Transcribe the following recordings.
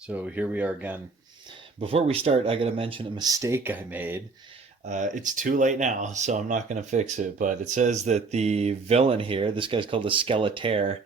So here we are again. Before we start, I got to mention a mistake I made. It's too late now, so I'm not going to fix it. But it says that the villain here, this guy's called the Skeletor.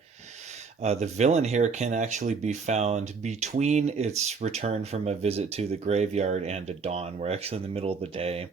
The villain here can actually be found between its return from a visit to the graveyard and at dawn. We're actually in the middle of the day.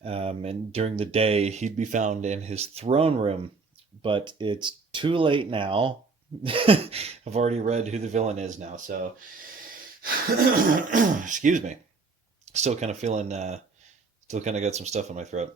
And during the day, he'd be found in his throne room. But it's too late now. I've already read who the villain is now, so excuse me. Still kind of feeling, still kind of got some stuff in my throat.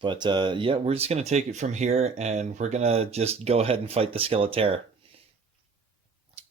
But yeah, we're just gonna take it from here, and we're gonna just go ahead and fight the Skeletor.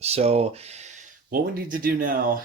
So what we need to do now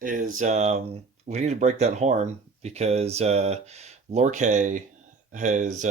is we need to break that horn because Lorque has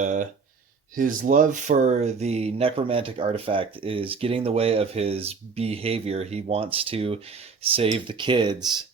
his love for the necromantic artifact is getting in the way of his behavior. He wants to save the kids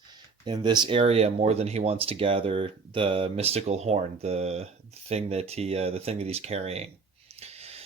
in this area more than he wants to gather the mystical horn, the thing that he's carrying.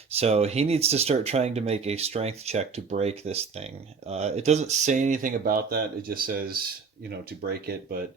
So he needs to start trying to make a strength check to break this thing. It doesn't say anything about that. It just says, to break it. But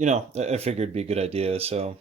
I figured it'd be a good idea. So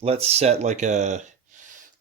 let's set like a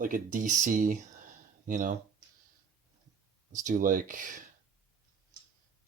DC. You know, let's do like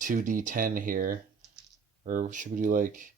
2d10 here, or should we do like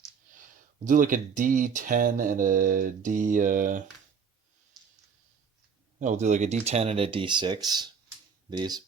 we'll do like a D10 and a D. No, we'll do like a D10 and a D6. These,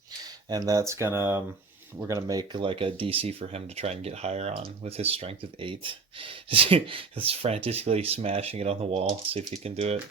and that's gonna we're gonna make like a DC for him to try and get higher on with his strength of 8. Just frantically smashing it on the wall. See if he can do it.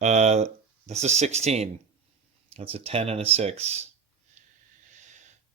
Uh, that's a 16. That's a 10 and a 6.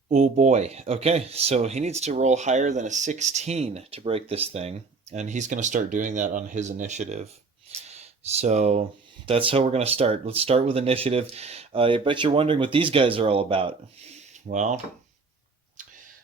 Oh boy. Okay, so he needs to roll higher than a 16 to break this thing, and he's going to start doing that on his initiative. So that's how we're going to start. Let's start with initiative. I bet you're wondering what these guys are all about. Well,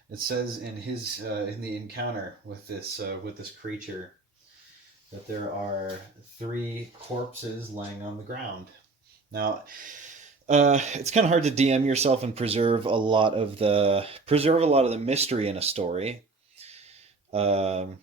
it says in his in the encounter with this creature that there are 3 corpses laying on the ground. Now, it's kind of hard to DM yourself and preserve a lot of the mystery in a story, and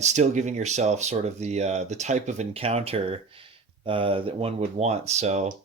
still giving yourself sort of the type of encounter that one would want. So,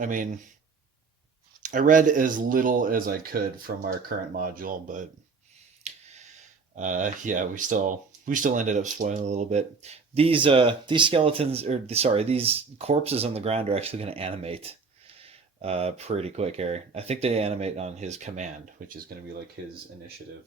I mean, I read as little as I could from our current module, but yeah, we still ended up spoiling a little bit. These skeletons, or sorry, these corpses on the ground are actually going to animate pretty quick here. I think they animate on his command, which is going to be like his initiative.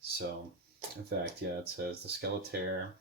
So, in fact, yeah, it says the Skeletor.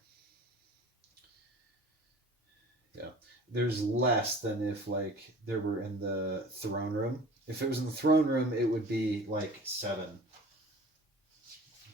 Yeah, there's less than if like there were in the throne room. If it was in the throne room, it would be like 7.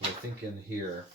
But I think in here,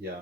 yeah,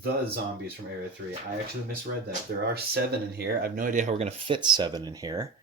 the zombies from Area 3. I actually misread that. There are 7 in here. I have no idea how we're going to fit 7 in here.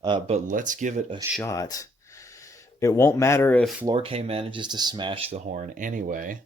But let's give it a shot. It won't matter if Lorque manages to smash the horn anyway.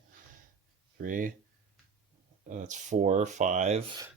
3, that's 4, 5,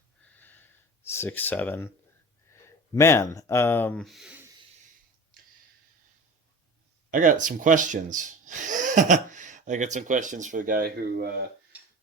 6, 7. Man, I got some questions. I got some questions for the guy who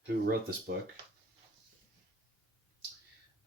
wrote this book.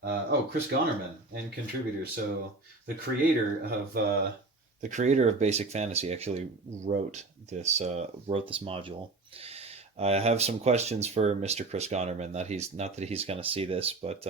Chris Gonerman and contributor. So the creator of Basic Fantasy actually wrote this module. I have some questions for Mr. Chris Gonerman. That he's not that he's going to see this, but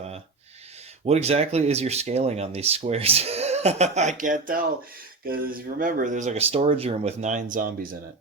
what exactly is your scaling on these squares? I can't tell because remember, there's like a storage room with 9 zombies in it,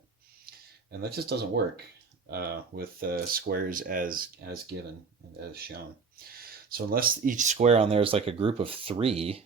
and that just doesn't work with squares as given and as shown. So unless each square on there is like a group of 3,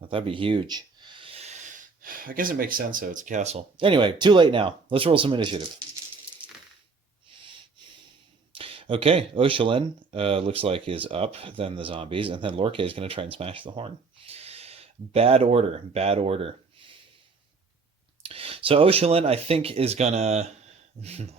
that'd be huge. I guess it makes sense though. It's a castle. Anyway, too late now. Let's roll some initiative. Okay, Oshalin looks like is up, then the zombies, and then Lorque is going to try and smash the horn. Bad order, bad order. So Oshalin, I think, is going to...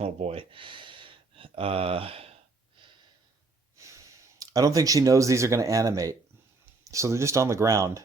oh boy. I don't think she knows these are going to animate. So they're just on the ground.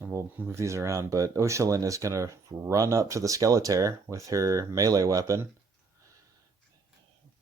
And we'll move these around, but Oshalin is going to run up to the Skeletor with her melee weapon.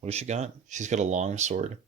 What has she got? She's got a long sword.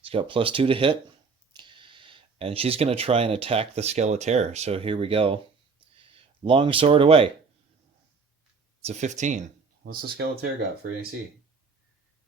She's got +2 to hit. And she's going to try and attack the Skeletor. So here we go. Long sword away. It's a 15. What's the Skeletor got for AC?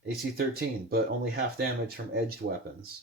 AC 13, but only half damage from edged weapons.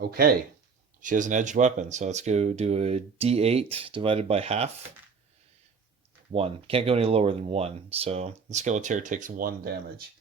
Okay. She has an edged weapon, so let's go do a D8 divided by half. 1. Can't go any lower than 1, so the Skeletor takes 1 damage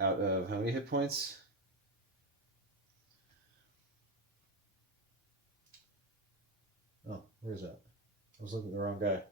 out of how many hit points? Oh, where is that? I was looking at the wrong guy.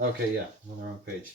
Okay, yeah, I'm on the wrong page.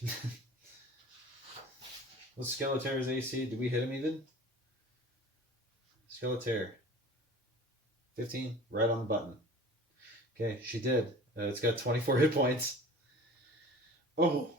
What's Skeletor's AC? Did we hit him even? Skeletor. 15, right on the button. Okay, she did. It's got 24 hit points. Oh,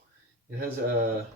it has a...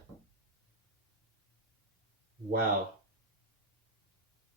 Wow.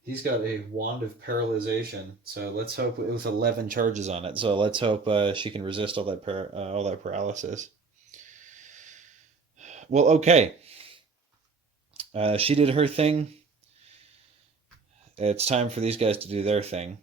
He's got a Wand of Paralyzation, so let's hope it was 11 charges on it. So let's hope she can resist all that paralysis. Well, okay. She did her thing. It's time for these guys to do their thing.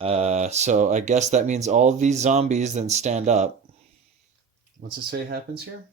So I guess that means all of these zombies then stand up. What's it say happens here?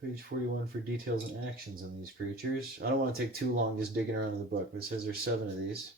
Page 41 for details and actions on these creatures. I don't want to take too long just digging around in the book, but it says there's 7 of these.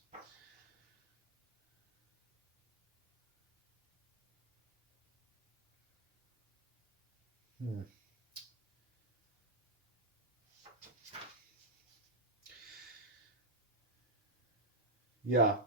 Yeah.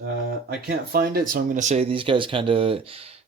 I can't find it, so I'm going to say these guys kind of...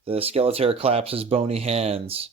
The Skeletor claps his bony hands.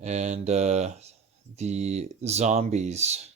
And the zombies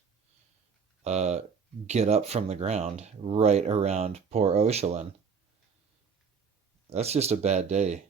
get up from the ground right around poor Oshalin. That's just a bad day.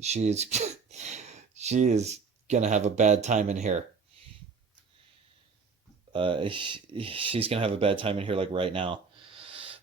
She is gonna have a bad time in here. She's gonna have a bad time in here like right now.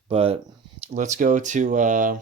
But let's go to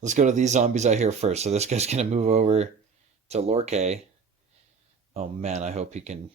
let's go to these zombies out here first. So this guy's gonna move over to Lorkay. Oh man, I hope he can.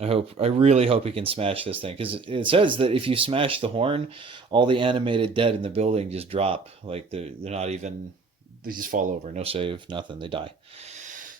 I really hope he can smash this thing, because it says that if you smash the horn, all the animated dead in the building just drop. Like they're not even, they just fall over. No save, nothing. They die.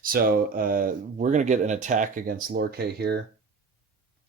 So we're gonna get an attack against Lorkay here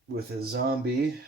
with a zombie.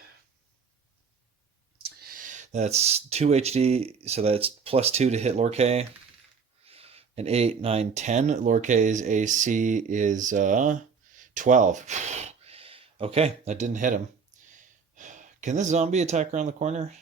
That's 2 HD, so that's +2 to hit Lorkay. And 8, 9, 10. Lorkay's AC is 12. Okay, that didn't hit him. Can this zombie attack around the corner?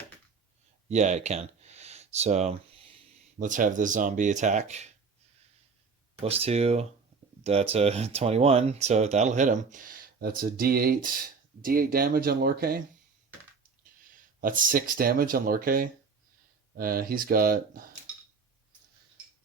Yeah, it can. So let's have this zombie attack. +2. That's a 21, so that'll hit him. That's a D8 damage on Lorkay. That's 6 damage on Lorkay. He's got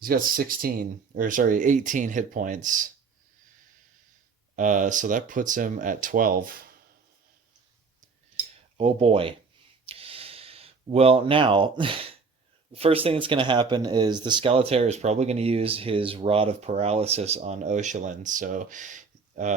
18 hit points. So that puts him at 12. Oh boy. Well, now, the first thing that's going to happen is the Skeletor is probably going to use his Rod of Paralysis on Oshalin. So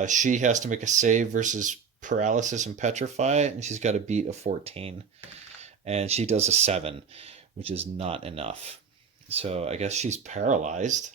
she has to make a save versus Paralysis and Petrify, and she's got to beat a 14. And she does a 7, which is not enough. So I guess she's paralyzed.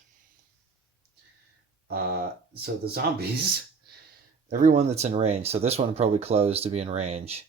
So the zombies... Everyone that's in range. So this one probably closed to be in range.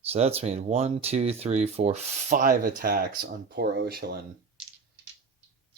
So that's mean 1, 2, 3, 4, 5 attacks on poor Oshalin.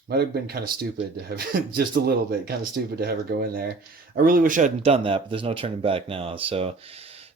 Might have been kind of stupid to have, just a little bit, kind of stupid to have her go in there. I really wish I hadn't done that, but there's no turning back now. So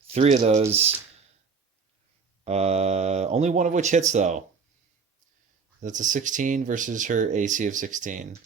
3 of those. Only one of which hits, though. That's a 16 versus her AC of 16.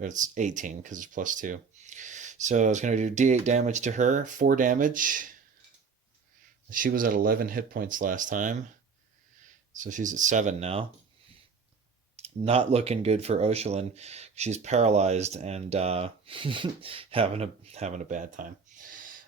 Or it's 18 because it's +2. So I was going to do D8 damage to her, 4 damage. She was at 11 hit points last time. So she's at 7 now. Not looking good for Oshelin. She's paralyzed and having a bad time.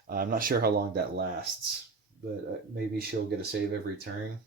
I'm not sure how long that lasts, but maybe she'll get a save every turn.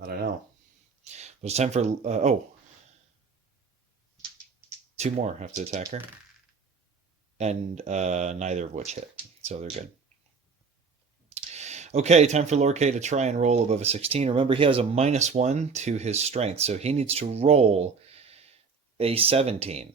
I don't know. But it's time for two more have to attack her, and neither of which hit, so they're good. Okay, time for Lorkay to try and roll above a 16. Remember, he has a -1 to his strength, so he needs to roll a 17.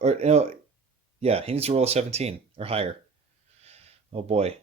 Or no, yeah, he needs to roll a 17 or higher. Oh boy.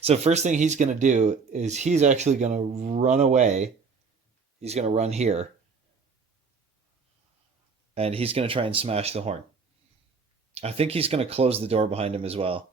So first thing he's going to do is he's actually going to run away. He's going to run here. And he's going to try and smash the horn. I think he's going to close the door behind him as well.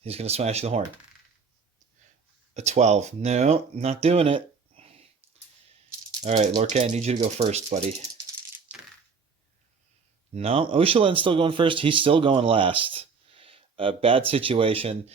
He's going to smash the horn. A 12. No, not doing it. All right, Lorkay, I need you to go first, buddy. No, Oshelin's still going first. He's still going last. Bad situation.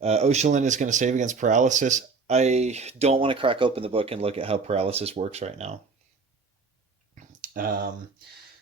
Oshelin is going to save against paralysis. I don't want to crack open the book and look at how paralysis works right now.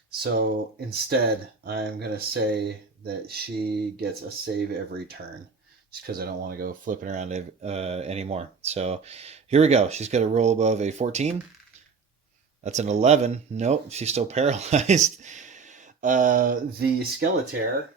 So instead, I'm going to say that she gets a save every turn, just because I don't want to go flipping around anymore. So here we go. She's got to roll above a 14. That's an 11. Nope, she's still paralyzed. The Skeletor.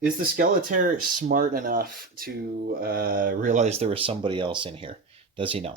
Is the Skeletor smart enough to realize there was somebody else in here? Does he know?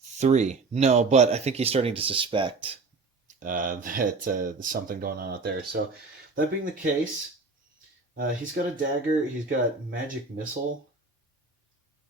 3. No, but I think he's starting to suspect that there's something going on out there. So that being the case, he's got a dagger. He's got magic missile.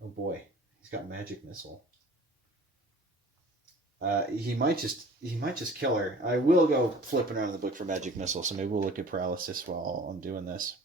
Oh boy, he's got magic missile. He might just kill her. I will go flipping around the book for magic missile, so maybe we'll look at paralysis while I'm doing this.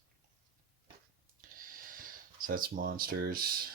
So that's monsters.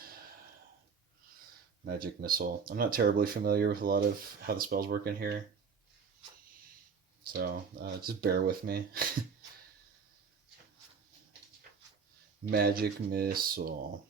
Magic missile. I'm not terribly familiar with a lot of how the spells work in here, so just bear with me. Magic missile.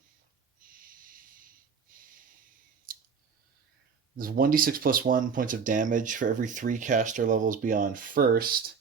There's 1d6 plus 1 points of damage for every 3 caster levels beyond first.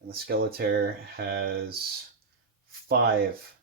And the Skeletor has 5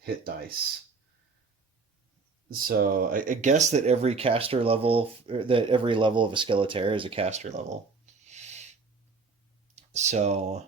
hit dice. So I guess that every caster level, that every level of a Skeletor is a caster level. So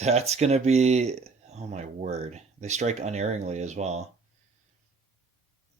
that's going to be, oh my word. They strike unerringly as well.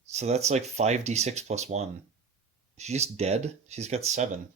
So that's like 5d6 plus 1. She's just dead? She's got 7.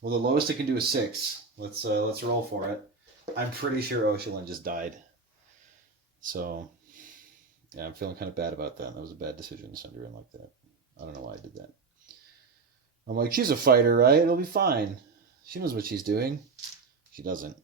Well, the lowest it can do is 6. Let's roll for it. I'm pretty sure Oshelin just died. So, yeah, I'm feeling kind of bad about that. That was a bad decision to send her in like that. I don't know why I did that. I'm like, she's a fighter, right? It'll be fine. She knows what she's doing. She doesn't.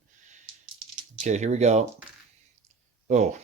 Okay, here we go. Oh,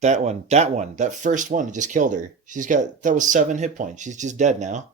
that first one just killed her. That was 7 hit points. She's just dead now.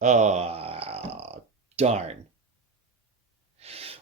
Oh, darn.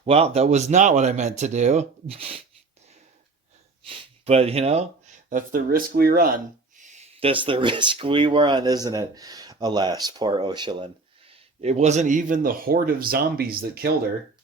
Well, that was not what I meant to do. But, that's the risk we run. That's the risk we run, isn't it? Alas, poor Oshelin. It wasn't even the horde of zombies that killed her.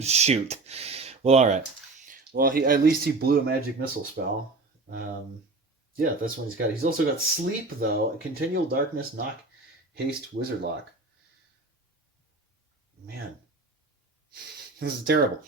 Shoot. Well, all right. Well, at least he blew a magic missile spell. Yeah, that's what he's got. He's also got sleep, though. Continual darkness, knock, haste, wizard lock. Man. This is terrible.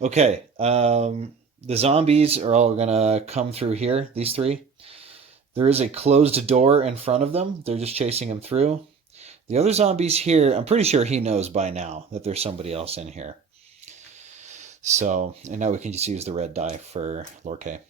Okay. The zombies are all going to come through here, these 3. There is a closed door in front of them. They're just chasing him through. The other zombies here, I'm pretty sure he knows by now that there's somebody else in here. So, and now we can just use the red die for Lorkay.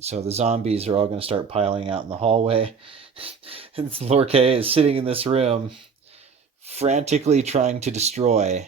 So the zombies are all going to start piling out in the hallway. And Lorkay is sitting in this room, frantically trying to destroy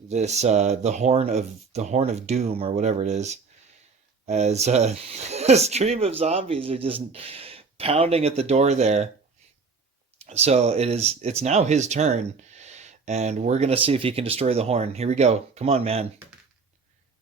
this the horn of doom, or whatever it is, as a stream of zombies are just pounding at the door there. So it's now his turn, and we're going to see if he can destroy the horn. Here we go. Come on, man.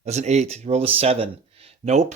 That's an 8. Roll a 7. Nope.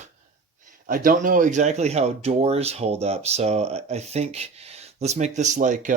I don't know exactly how doors hold up, so I think let's make this like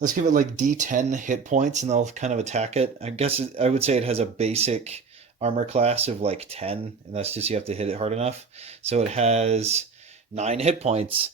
let's give it like D10 hit points, and they'll kind of attack it. I guess I would say it has a basic armor class of like 10, and that's just you have to hit it hard enough. So it has 9 hit points.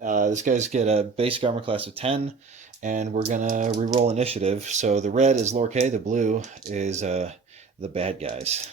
This guy's get a basic armor class of 10, and we're gonna re-roll initiative. So the red is Lorkay, the blue is the bad guys.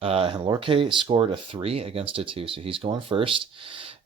And Lorkay scored a 3 against a 2, so he's going first.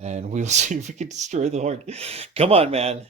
And we'll see if we can destroy the horn. Come on, man.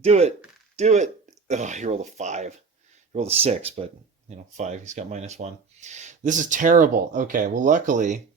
Do it. Do it. Oh, he rolled a 5. He rolled a 6, but, 5. He's got -1. This is terrible. Okay, well, luckily,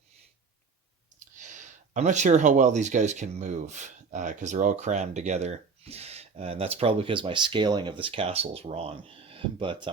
I'm not sure how well these guys can move because they're all crammed together. And that's probably because my scaling of this castle is wrong. But,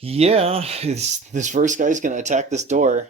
yeah, this first guy's going to attack this door.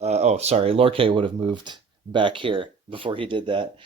Oh, sorry. Lorkay would have moved back here before he did that.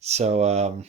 So,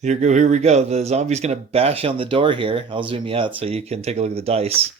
here we go. The zombie's going to bash on the door here. I'll zoom you out so you can take a look at the dice.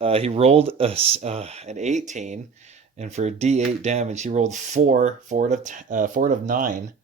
He rolled an 18, and for D8 damage, he rolled 4 out of 9.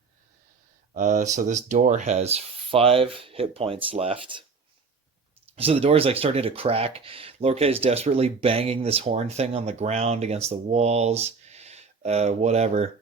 So this door has 5 hit points left. So the door is like starting to crack. Lorkay is desperately banging this horn thing on the ground against the walls. Whatever.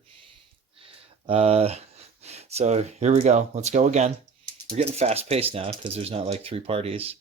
So here we go. Let's go again. We're getting fast paced now because there's not like 3 parties.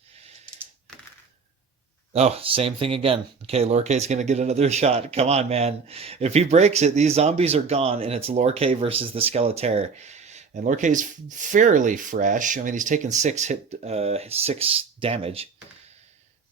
Oh, same thing again. Okay, Lorkay's going to get another shot. Come on, man. If he breaks it, these zombies are gone, and it's Lorkay versus the Skeletor. And Lorkay's fairly fresh. I mean, he's taken 6 damage.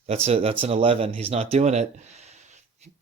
That's an 11. He's not doing it.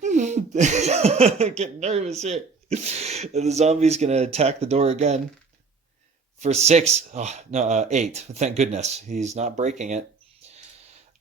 I'm getting nervous here. And the zombie's gonna attack the door again for 6. Oh no, 8. Thank goodness he's not breaking it.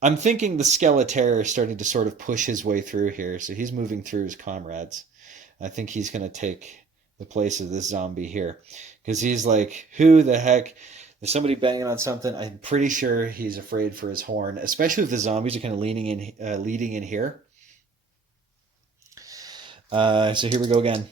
I'm thinking the Skeletor is starting to sort of push his way through here, so he's moving through his comrades. I think he's gonna take the place of this zombie here. Because he's like, who the heck? There's somebody banging on something. I'm pretty sure he's afraid for his horn, especially if the zombies are kind of leading in here. So here we go again.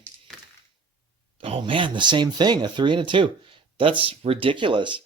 Oh man, the same thing. A 3 and a 2. That's ridiculous.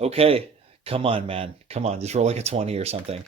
Okay, come on, man. Come on, just roll like a 20 or something.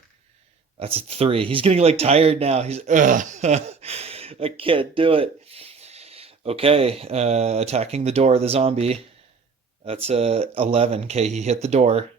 That's a 3. He's getting like tired now. He's I can't do it. Okay, attacking the door, the zombie. That's a 11. Okay, he hit the door.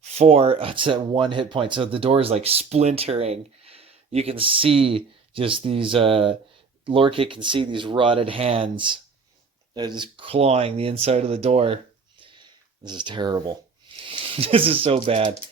4. That's at 1 hit point. So the door is like splintering. You can see just these. Lorkay can see these rotted hands. They're just clawing the inside of the door. This is terrible. This is so bad.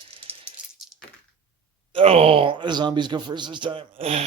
Oh, the zombies go first this time.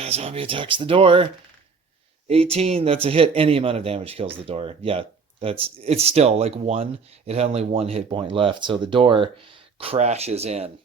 Zombie attacks the door. 18, that's a hit. Any amount of damage kills the door. Yeah, it's still like 1. It had only 1 hit point left, so the door crashes in,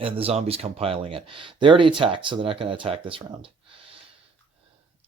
and the zombies come piling in. They already attacked, so they're not going to attack this round.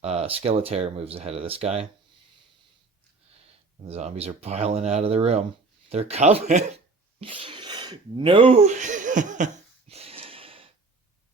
Skeletor moves ahead of this guy. And the zombies are piling out of the room. They're coming. No.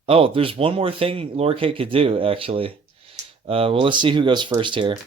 Oh, there's one more thing Lorkay could do, actually. Well, let's see who goes first here.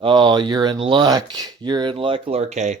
Oh, you're in luck. You're in luck, Lorkay.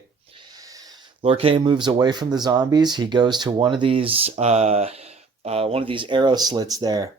Lorkay moves away from the zombies. He goes to one of these arrow slits there,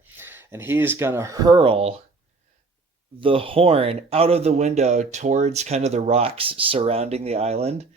and he's gonna hurl the horn out of the window towards kind of the rocks surrounding the island,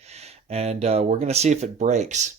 and we're gonna see if it breaks.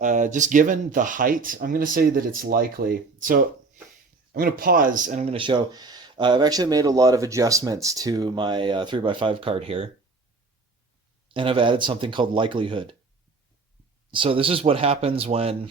Just given the height, I'm gonna say that it's likely. So I'm gonna pause and I'm gonna show. I've actually made a lot of adjustments to my 3x5 card here. And I've added something called likelihood. So this is what happens when,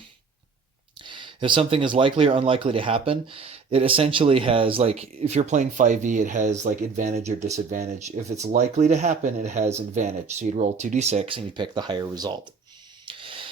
if something is likely or unlikely to happen, it essentially has, like, if you're playing 5e, it has, like, advantage or disadvantage. If it's likely to happen, it has advantage. So you'd roll 2d6 and you pick the higher result.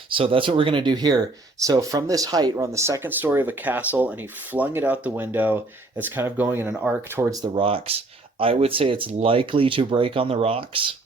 So that's what we're going to do here. So from this height, we're on the 2nd story of a castle, and he flung it out the window. It's kind of going in an arc towards the rocks. I would say it's likely to break on the rocks,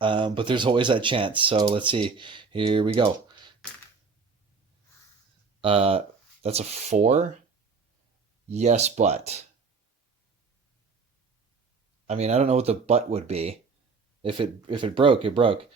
but there's always that chance. So let's see. Here we go. That's a 4. Yes, but. I mean, I don't know what the but would be. If it broke, it broke.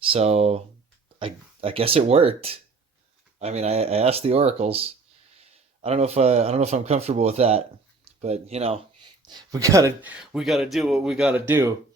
So I guess it worked. I mean, I asked the oracles. I don't know if I'm comfortable with that, but we gotta we gotta do what we gotta do.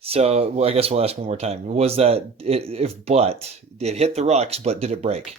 So well, I guess we'll ask one more time. Was that if but it hit the rocks, but did it break?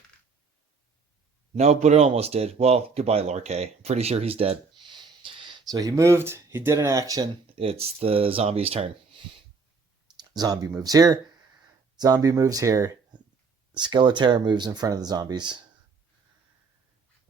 No, but it almost did. Well, goodbye, Lorkay. Pretty sure he's dead. So he moved. He did an action. It's the zombie's turn. Zombie moves here. Zombie moves here. Skeletor moves in front of the zombies.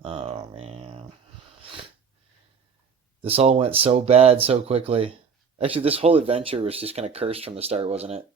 Oh man. This all went so bad so quickly. Actually, this whole adventure was just kind of cursed from the start, wasn't it?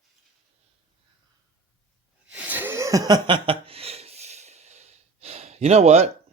You know what?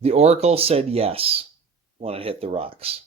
The Oracle said yes when it hit the rocks.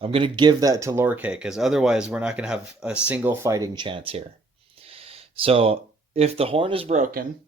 I'm going to give that to Lorkay because otherwise we're not going to have a single fighting chance here. So if the horn is broken,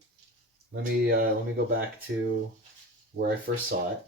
let me go back to where I first saw it.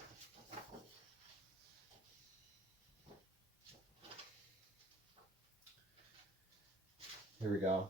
Here we go.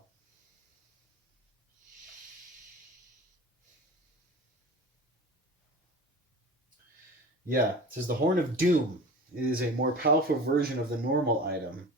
Yeah, it says the Horn of Doom is a more powerful version of the normal item,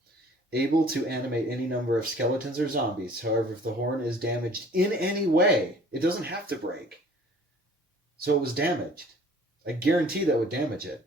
able to animate any number of skeletons or zombies. However, if the horn is damaged in any way, it doesn't have to break. So it was damaged. I guarantee that would damage it.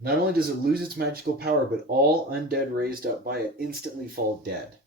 Not only does it lose its magical power, but all undead raised up by it instantly fall dead.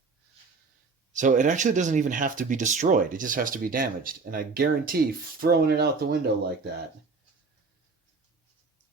So it actually doesn't even have to be destroyed. It just has to be damaged. And I guarantee throwing it out the window like that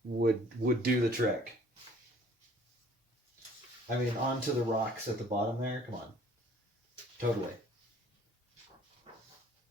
would do the trick. I mean, onto the rocks at the bottom there. Come on. Totally.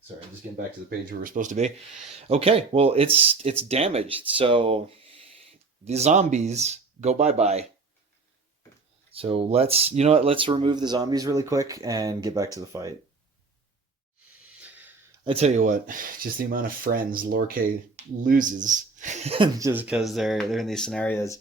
Sorry, I'm just getting back to the page where we're supposed to be. Okay, well, it's damaged. So the zombies go bye-bye. So let's remove the zombies really quick and get back to the fight. I tell you what, just the amount of friends Lorkay loses just because they're in these scenarios.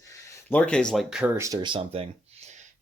Lorkay's like cursed or something.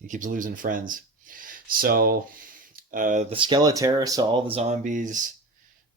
He keeps losing friends. So the Skeletor saw all the zombies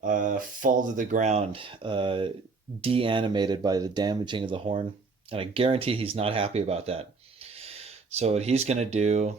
fall to the ground, de-animated by the damaging of the horn. And I guarantee he's not happy about that. So what he's going to do...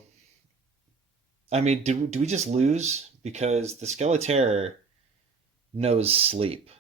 I mean, do we just lose? Because the Skeletor knows sleep.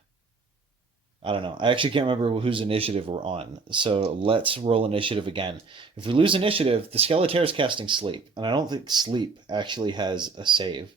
I don't know. I actually can't remember whose initiative we're on. So let's roll initiative again. If we lose initiative, the Skeletor is casting sleep. And I don't think sleep actually has a save.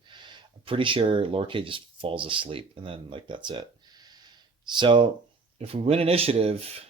I'm pretty sure Lorkay just falls asleep. And then, that's it. So if we win initiative,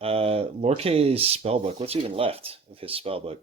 Lorkay's spellbook, what's even left of his spellbook?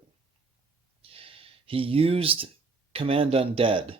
He used Command Undead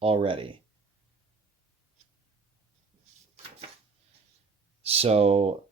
already. So,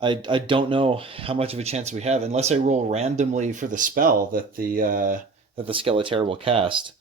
I don't know how much of a chance we have unless I roll randomly for the spell that the Skeletor will cast.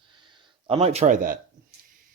I might try that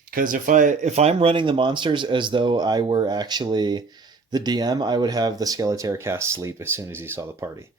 because if I'm running the monsters as though I were actually the DM, I would have the Skeletor cast sleep as soon as he saw the party.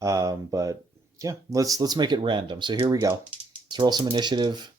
But yeah, let's make it random. So here we go. Let's roll some initiative.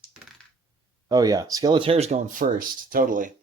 Oh yeah, Skeletor's going first, totally.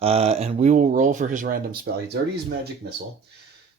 And we will roll for his random spell. He's already used Magic Missile.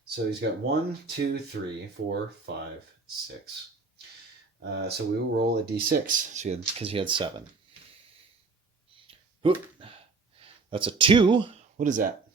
So he's got 1, 2, 3, 4, 5, 6. So we will roll a d6 because he had 7. Oop. That's a 2. What is that?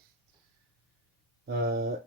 That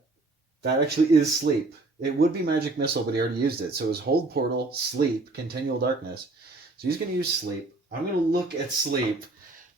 actually is sleep. It would be Magic Missile, but he already used it. So it was Hold Portal, Sleep, Continual Darkness. So he's going to use Sleep. I'm going to look at Sleep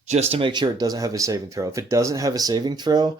just to make sure it doesn't have a saving throw. If it doesn't have a saving throw,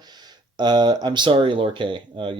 I'm sorry, Lorkay.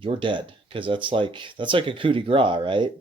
You're dead because that's like a coup de grace, right?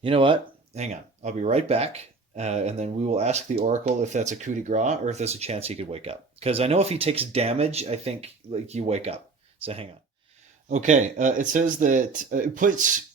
You know what? Hang on. I'll be right back, and then we will ask the Oracle if that's a coup de grace or if there's a chance he could wake up. Because I know if he takes damage, I think you wake up. So hang on. Okay. It says that it puts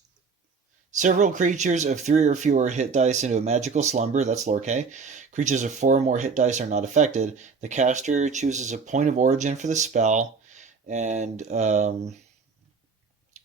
Several creatures of 3 or fewer hit dice into a magical slumber, that's Lorkay. Creatures of 4 or more hit dice are not affected. The caster chooses a point of origin for the spell, and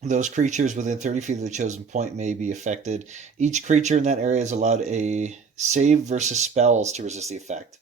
those creatures within 30 feet of the chosen point may be affected. Each creature in that area is allowed a save versus spells to resist the effect.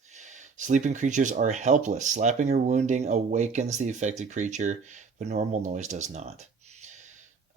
Sleeping creatures are helpless. Slapping or wounding awakens the affected creature, but normal noise does not.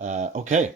Okay.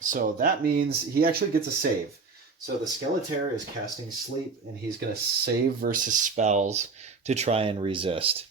So that means he actually gets a save. So the Skeletor is casting Sleep, and he's going to save versus spells to try and resist.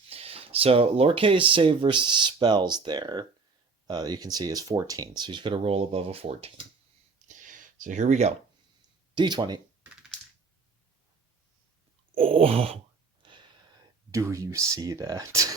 So Lorkay's save versus spells there, you can see, is 14. So he's going to roll above a 14. So here we go. D20. Oh, do you see that?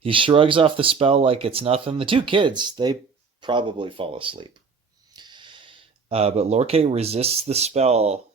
He shrugs off the spell like it's nothing. The two kids, they probably fall asleep. But Lorkay resists the spell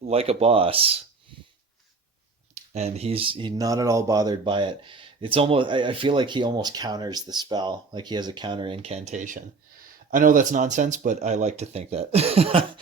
like a boss, and he's not at all bothered by it. It's almost, I feel like he almost counters the spell, like he has a counter incantation. I know that's nonsense, but I like to think that.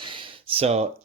So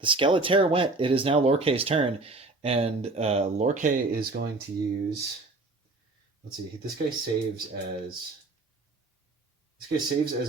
the Skeletor went. It is now Lorkay's turn, and Lorkay is going to use. Let's see. This guy saves as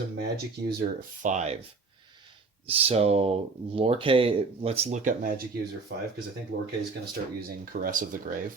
a magic user 5. So Lorkay, let's look up magic user 5 because I think Lorkay is going to start using Caress of the Grave.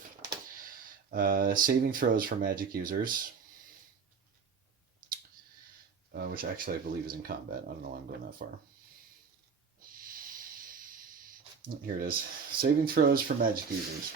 Saving throws for magic users, which actually I believe is in combat. I don't know why I'm going that far. Here it is. Saving throws for magic users.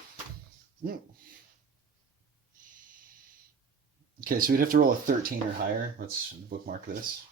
Okay, so we'd have to roll a 13 or higher. Let's bookmark this.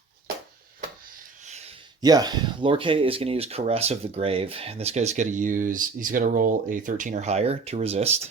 Yeah, Lorkay is going to use Caress of the Grave, and this guy's going to he's going to roll a 13 or higher to resist.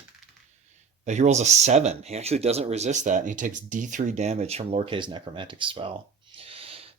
He rolls a 7. He actually doesn't resist that, and he takes D3 damage from Lorkay's necromantic spell.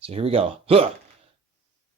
So here we go. Huh!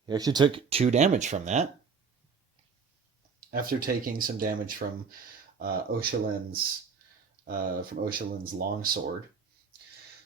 He actually took 2 damage from that, after taking some damage from Oshalin's longsword.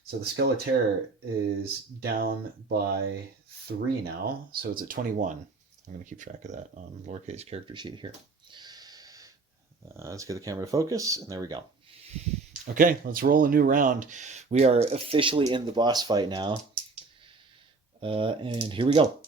So the Skeletor is down by 3 now, so it's at 21. I'm going to keep track of that on Lorkay's character sheet here. Let's get the camera to focus, and there we go. Okay, let's roll a new round. We are officially in the boss fight now. And here we go.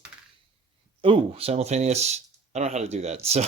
Ooh, simultaneous. I don't know how to do that, so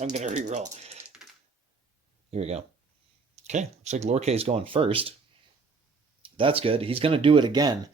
I'm going to re-roll. Here we go. Okay, looks like Lorkay is going first. That's good. He's going to do it again.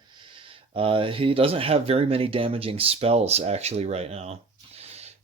He doesn't have very many damaging spells, actually, right now.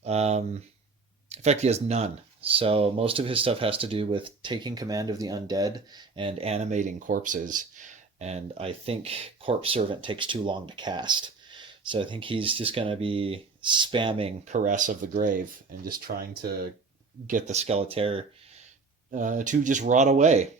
In fact, he has none. So most of his stuff has to do with taking command of the undead and animating corpses. And I think Corpse Servant takes too long to cast. So I think he's just going to be spamming Caress of the Grave and just trying to get the Skeletor to just rot away.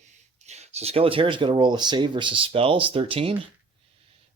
So Skeletor's got to roll a save versus spells, 13.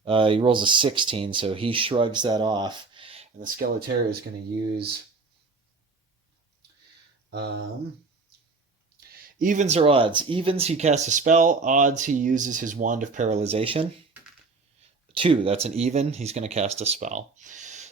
He rolls a 16, so he shrugs that off. And the Skeletor is going to use evens or odds. Evens, he casts a spell. Odds, he uses his Wand of Paralyzation. 2, that's an even. He's going to cast a spell.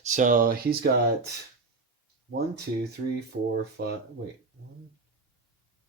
So he's got 1, 2, 3, 4, 5. Wait, 1,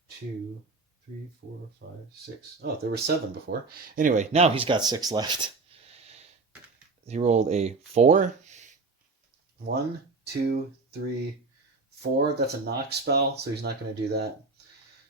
2, 3, 4, 5, 6. Oh, there were 7 before. Anyway, now he's got 6 left. He rolled a 4. 1, 2, 3, 4. That's a knock spell, so he's not going to do that.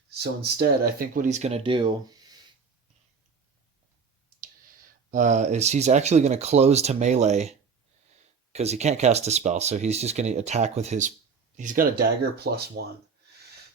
So instead, I think what he's going to do is he's actually going to close to melee because he can't cast a spell. So he's just going to attack with his... He's got a dagger +1.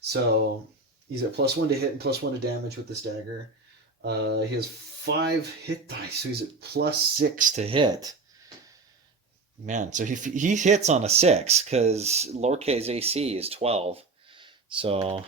So he's at +1 to hit and +1 to damage with this dagger. He has 5 hit dice, so he's at +6 to hit. Man, so he hits on a 6 because Lorkay's AC is 12. So,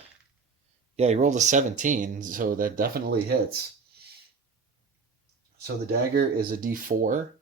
yeah, he rolled a 17, so that definitely hits. So the dagger is a D4.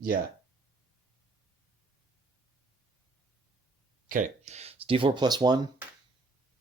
Yeah. Okay, it's D4 +1.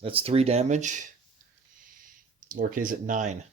That's 3 damage. Lorkay's at 9.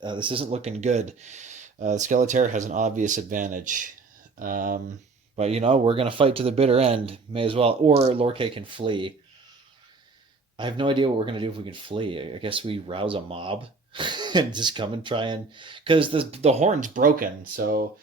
This isn't looking good. Skeletor has an obvious advantage. But, we're going to fight to the bitter end. May as well. Or Lorkay can flee. I have no idea what we're going to do if we can flee. I guess we rouse a mob and just come and try and... Because the horn's broken, so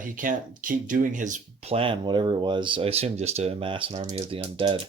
he can't keep doing his plan, whatever it was. I assume just to amass an army of the undead.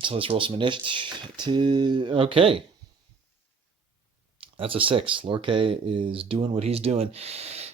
So let's roll some initiative. Okay. That's a 6. Lorkay is doing what he's doing.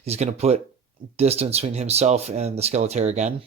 He's going to put distance between himself and the Skeletor again.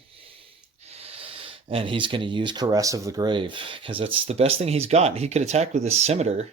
And he's going to use Caress of the Grave, because that's the best thing he's got. He could attack with his Scimitar,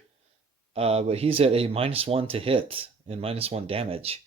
but he's at a -1 to hit and -1 damage.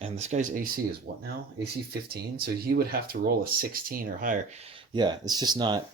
And this guy's AC is what now? AC 15? So he would have to roll a 16 or higher. Yeah, it's not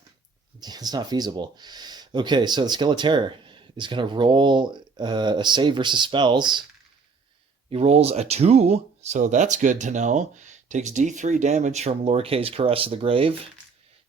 feasible. Okay, so the Skeletor is going to roll a save versus spells. He rolls a 2, so that's good to know. Takes D3 damage from Lorkay's Caress of the Grave.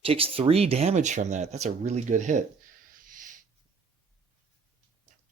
Takes 3 damage from that. That's a really good hit.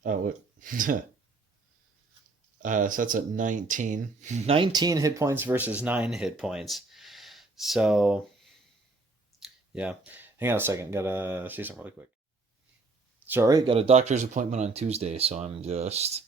Oh, so that's at 19. 19 hit points versus 9 hit points. So, yeah. Hang on a second. Gotta see something really quick. Sorry, got a doctor's appointment on Tuesday, so I'm just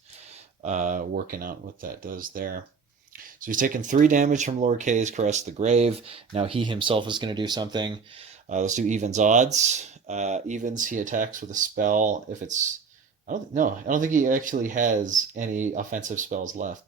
working out what that does there. So he's taken 3 damage from Lorkay's Caress of the Grave. Now he himself is going to do something. Let's do evens odds. Evens, he attacks with a spell. If it's... I don't think he actually has any offensive spells left.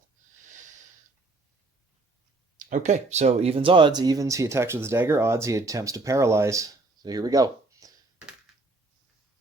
Okay, so evens odds. Evens, he attacks with his dagger. Odds, he attempts to paralyze. So here we go.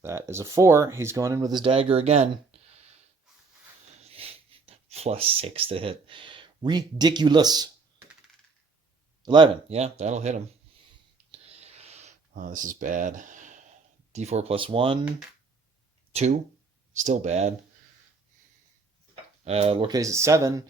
That is a 4. He's going in with his dagger again. +6 to hit. Ridiculous. 11. Yeah, that'll hit him. Oh, this is bad. D4 +1. 2. Still bad. Lorkay's at 7.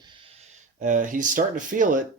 He's starting to feel it.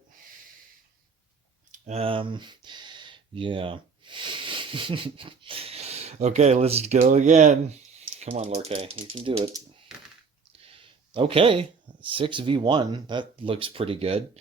Yeah. Okay, let's go again. Come on, Lorkay. You can do it. Okay, 6v1. That looks pretty good.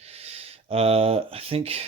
I think...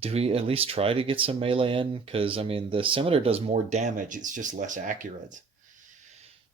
Do we at least try to get some melee in? Because, I mean, the Scimitar does more damage. It's just less accurate.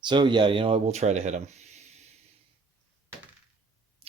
So, yeah, you know what? We'll try to hit him.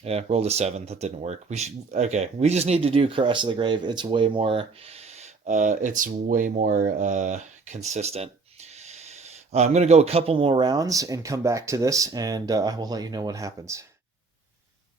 Yeah, rolled a 7. That didn't work. Okay, we just need to do Caress of the Grave. It's way more... consistent. I'm going to go a couple more rounds and come back to this, and I will let you know what happens.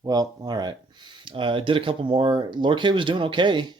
Well, all right. I did a couple more. Lorkay was doing okay.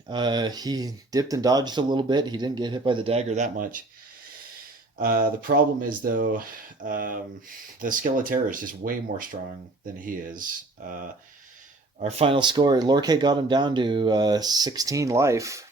He dipped and dodged a little bit. He didn't get hit by the dagger that much. The problem is, though, the Skeletor is just way more strong than he is. Our final score, Lorkay got him down to 16 life.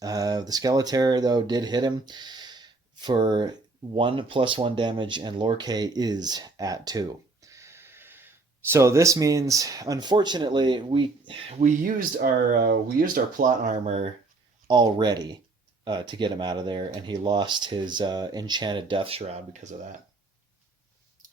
The Skeletor, though, did hit him for 1 + 1 damage, and Lorkay is at 2. So this means, unfortunately, we used our plot armor already to get him out of there, and he lost his enchanted death shroud because of that.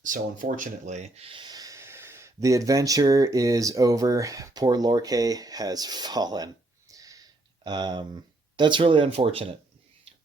So unfortunately, the adventure is over. Poor Lorkay has fallen. That's really unfortunate.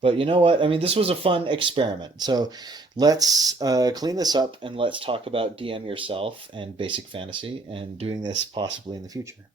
But you know what? I mean, this was a fun experiment. So let's clean this up and let's talk about DM yourself and basic fantasy and doing this possibly in the future.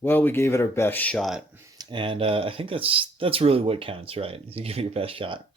Well, we gave it our best shot. And I think that's really what counts, right? You give it your best shot.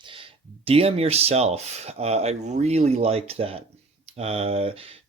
DM yourself. I really liked that.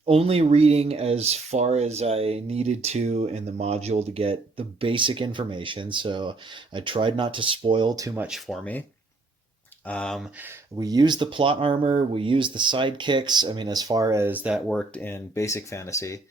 Only reading as far as I needed to in the module to get the basic information, so I tried not to spoil too much for me. We used the plot armor, we used the sidekicks, I mean, as far as that worked in basic fantasy.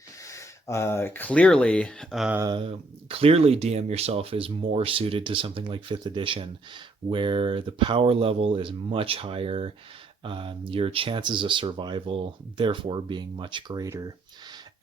Clearly DM yourself is more suited to something like 5th edition, where the power level is much higher, your chances of survival therefore being much greater,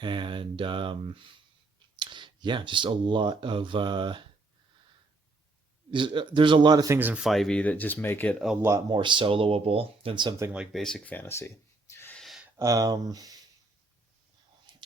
and yeah, just a lot of there's a lot of things in 5e that just make it a lot more soloable than something like Basic Fantasy.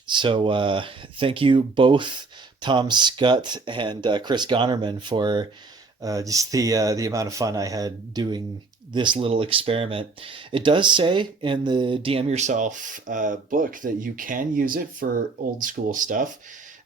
So thank you both, Tom Scott and Chris Gonerman, for just the amount of fun I had doing this little experiment. It does say in the DM Yourself book that you can use it for old school stuff,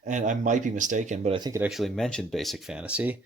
and I might be mistaken, but I think it actually mentioned Basic Fantasy.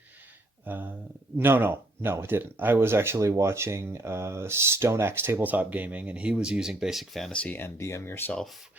No, it didn't. I was actually watching Stone Axe Tabletop Gaming, and he was using Basic Fantasy and DM Yourself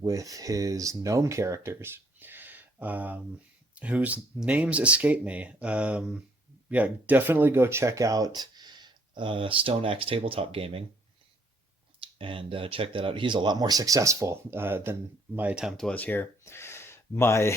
with his gnome characters, whose names escape me. Yeah, definitely go check out Stone Axe Tabletop Gaming and check that out. He's a lot more successful than my attempt was here. My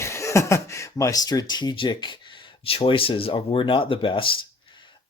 my strategic choices were not the best,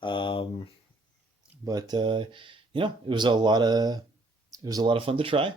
but it was a lot of fun to try.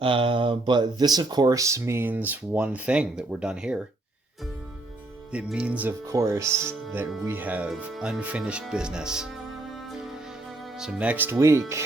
But this, of course, means one thing that we're done here. It means, of course, that we have unfinished business. So next week,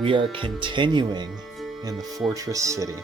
we are continuing in the Fortress City.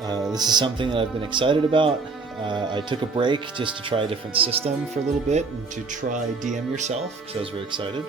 This is something that I've been excited about. I took a break just to try a different system for a little bit and to try DM Yourself because I was very excited.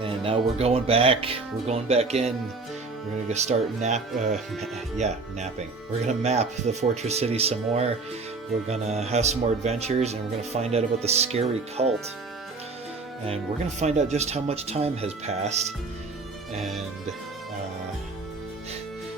And now we're going back. We're going back in. We're going to start napping. We're going to map the Fortress City some more. We're going to have some more adventures, and we're going to find out about the scary cult. And we're going to find out just how much time has passed. And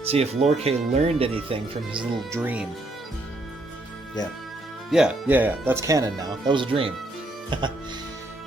see if Lorkay learned anything from his little dream. Yeah. That's canon now. That was a dream.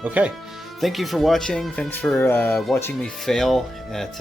Okay. Thank you for watching. Thanks for watching me fail at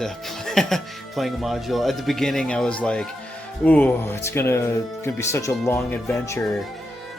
playing a module. At the beginning, I was like, "Ooh, it's gonna be such a long adventure,"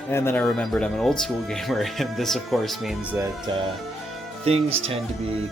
and then I remembered I'm an old school gamer, and this, of course, means that things tend to be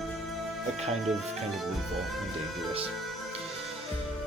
a kind of lethal and dangerous.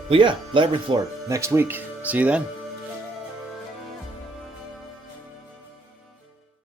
But yeah, Labyrinth Lord next week. See you then.